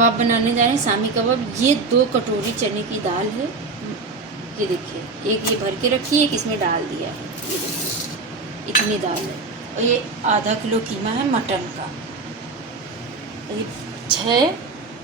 कबाब बनाने जा रहे हैं, शामी कबाब। ये 2 कटोरी चने की दाल है, ये देखिए। एक ये भर के रखी है, एक इसमें डाल दिया है, ये देखिए इतनी दाल है। और ये आधा किलो कीमा है मटन का। ये 6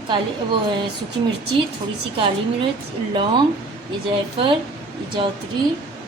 काली वो है सूखी मिर्ची, थोड़ी सी काली मिर्च, लौंग, ये जायफल, ये जावित्री,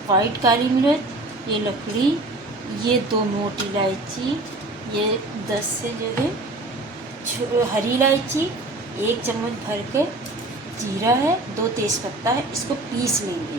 वाइट काली मिर्च, ये लकड़ी, ये 2 मोटी इलायची, ये 10 से ज़्यादा हरी इलायची, 1 चम्मच भर के जीरा है, 2 तेज़पत्ता है। इसको पीस लेंगे।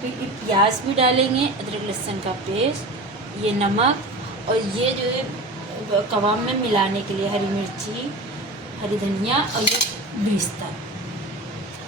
तो ये प्याज भी डालेंगे, अदरक लहसुन का पेस्ट, ये नमक, और ये जो है कबाब में मिलाने के लिए हरी मिर्ची, हरी धनिया, और ये बेस्ता।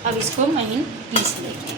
अब इसको महीन पीस लेंगे।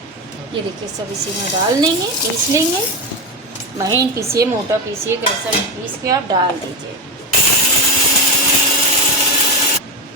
ये देखिए सब इसी में डाल देंगे, पीस लेंगे। महीन पीसिए, मोटा पीसिए, कैसा पीस के आप डाल दीजिए।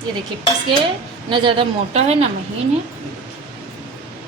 ये देखिए पीस के, ना ज़्यादा मोटा है ना महीन है।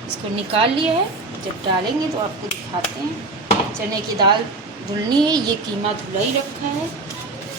इसको निकाल लिया है। जब डालेंगे तो आपको दिखाते हैं। चने की दाल धुलनी है, ये कीमा धुला ही रखा है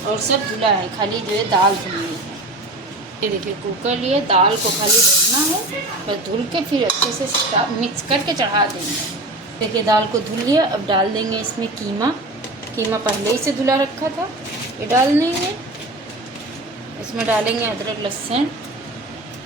और सब धुला है, खाली जो है दाल धुलनी है। ये देखिए कुकर लिए, दाल को खाली धुलना है, बस धुल के फिर अच्छे से मिक्स करके चढ़ा देंगे। देखिए दाल को धुल लिया। अब डाल देंगे इसमें कीमा। कीमा पहले ही से धुला रखा था, ये डाल देंगे। इसमें डालेंगे अदरक लहसुन।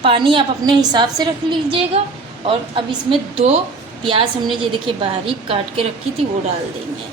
पानी आप अपने हिसाब से रख लीजिएगा। और अब इसमें 2 प्याज हमने ये देखिए बारीक काट के रखी थी, वो डाल देंगे।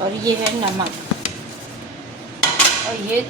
और ये है नमक, और ये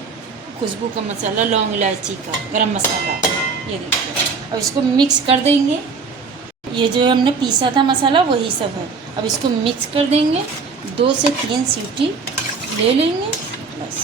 खुशबू का मसाला, लौंग इलायची का गरम मसाला, ये देखिए। अब इसको मिक्स कर देंगे। ये जो हमने पीसा था मसाला वही सब है। अब इसको मिक्स कर देंगे। 2 से 3 सीटी ले लेंगे, बस।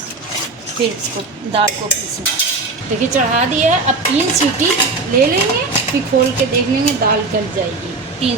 फिर इसको दाल को पीसना। देखिए चढ़ा दिया है। अब 3 सीटी ले लेंगे, फिर खोल के देख लेंगे, दाल गल जाएगी।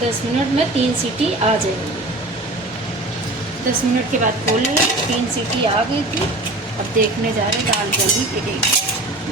10 मिनट में 3 सीटी आ जाएगी। 10 मिनट के बाद खोल लेंगे, 3 सीटी आ गई थी। अब देखने जा रहे हैं दाल गली कि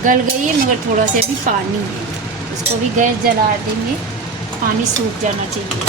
गल गई है, मगर थोड़ा सा भी पानी है। इसको भी गैस जला देंगे, पानी सूख जाना चाहिए।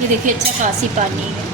ये देखिए अच्छा खासी पानी है,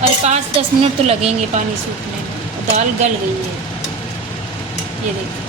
और 5-10 मिनट तो लगेंगे पानी सूखने में। और दाल गल गई है, ये देखिए।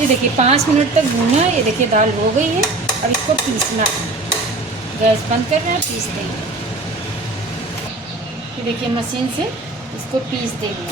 ये देखिए 5 मिनट तक भूना। ये देखिए दाल हो गई है। अब इसको पीसना है। गैस बंद कर रहे हैं, पीस देंगे। ये देखिए मशीन से इसको पीस देंगे।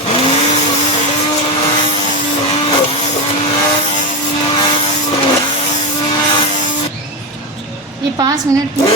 ये 5 मिनट में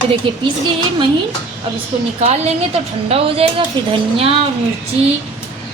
ये देखिए पीस गई है महीन। अब इसको निकाल लेंगे तो ठंडा हो जाएगा। फिर धनिया और मिर्ची,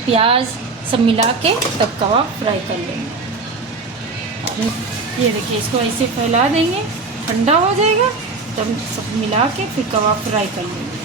प्याज सब मिला के तब कबाब फ्राई कर लेंगे। ये देखिए इसको ऐसे फैला देंगे, ठंडा हो जाएगा तब सब मिला के फिर कबाब फ्राई कर लेंगे।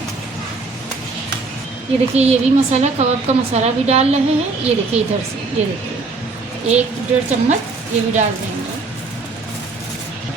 ये देखिए ये भी मसाला, कबाब का मसाला भी डाल रहे हैं। ये देखिए इधर से, ये देखिए 1-1.5 चम्मच ये भी डाल देंगे।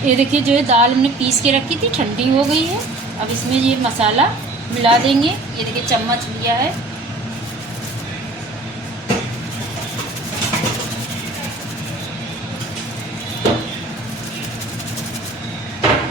ये देखिए जो है दाल हमने पीस के रखी थी, ठंडी हो गई है। अब इसमें ये मसाला मिला देंगे। ये देखिए चम्मच लिया है।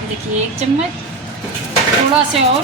देखिए 1 चम्मच, थोड़ा से और।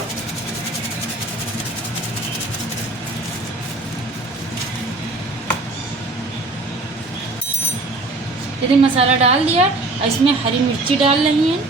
यदि मसाला डाल दिया, और इसमें हरी मिर्ची डाल रही हैं।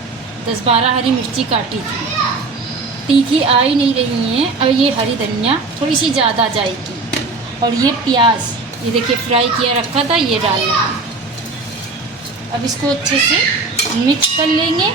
10-12 हरी मिर्ची काटी थी, तीखी आ ही नहीं रही हैं। और ये हरी धनिया थोड़ी सी ज़्यादा जाएगी। और ये प्याज ये देखिए फ्राई किया रखा था, ये डाल लेंगे। अब इसको अच्छे से मिक्स कर लेंगे।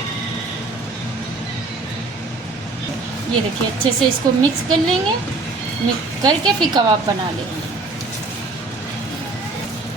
ये देखिए अच्छे से इसको मिक्स कर लेंगे। मिक्स करके फिर कबाब बना लेंगे।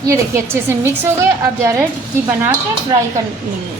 ये देखिए अच्छे से मिक्स हो गए। अब जा रहे हैं टिक्की बना के फ्राई कर लेंगे।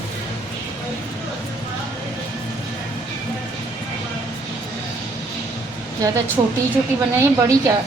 ज़्यादा छोटी छोटी बनाई है, बड़ी क्या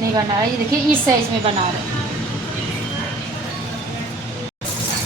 नहीं बना रही। ये देखिए इस साइज़ में बना रहे हैं।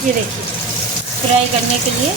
ये देखिए फ्राई करने के लिए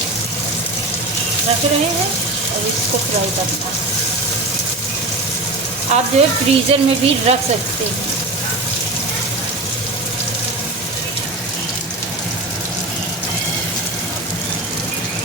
रख रहे हैं और इसको फ्राई करना है। आप जो है फ्रीज़र में भी रख सकते हैं।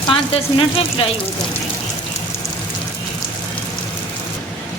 5-10 मिनट में फ्राई हो जाएंगे।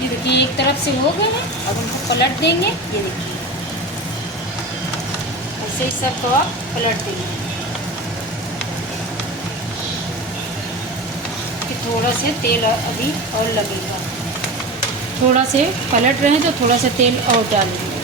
ये देखिए एक तरफ से हो गए हैं, अब उनको पलट देंगे। ये देखिए ऐसे ही सब कबाब पलट देंगे कि थोड़ा से तेल अभी और लगेगा। थोड़ा से पलट रहे हैं तो थोड़ा सा तेल और डालेंगे।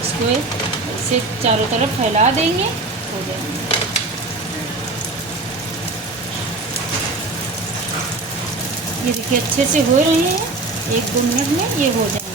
इसको ऐसे चारों तरफ फैला देंगे, हो जाएंगे। ये देखिए अच्छे से हो रहे हैं, 1-2 मिनट में ये हो जाएंगे।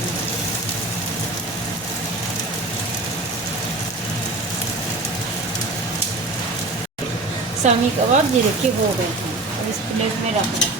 शामी कबाब ये देखिए हो गए हैं। अब इस प्लेट में रख दें।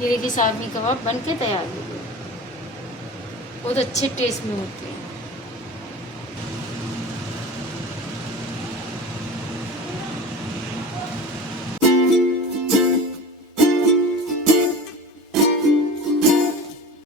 ये देखिए शामी कबाब बन के तैयार हो गए। बहुत अच्छे टेस्ट में होते हैं।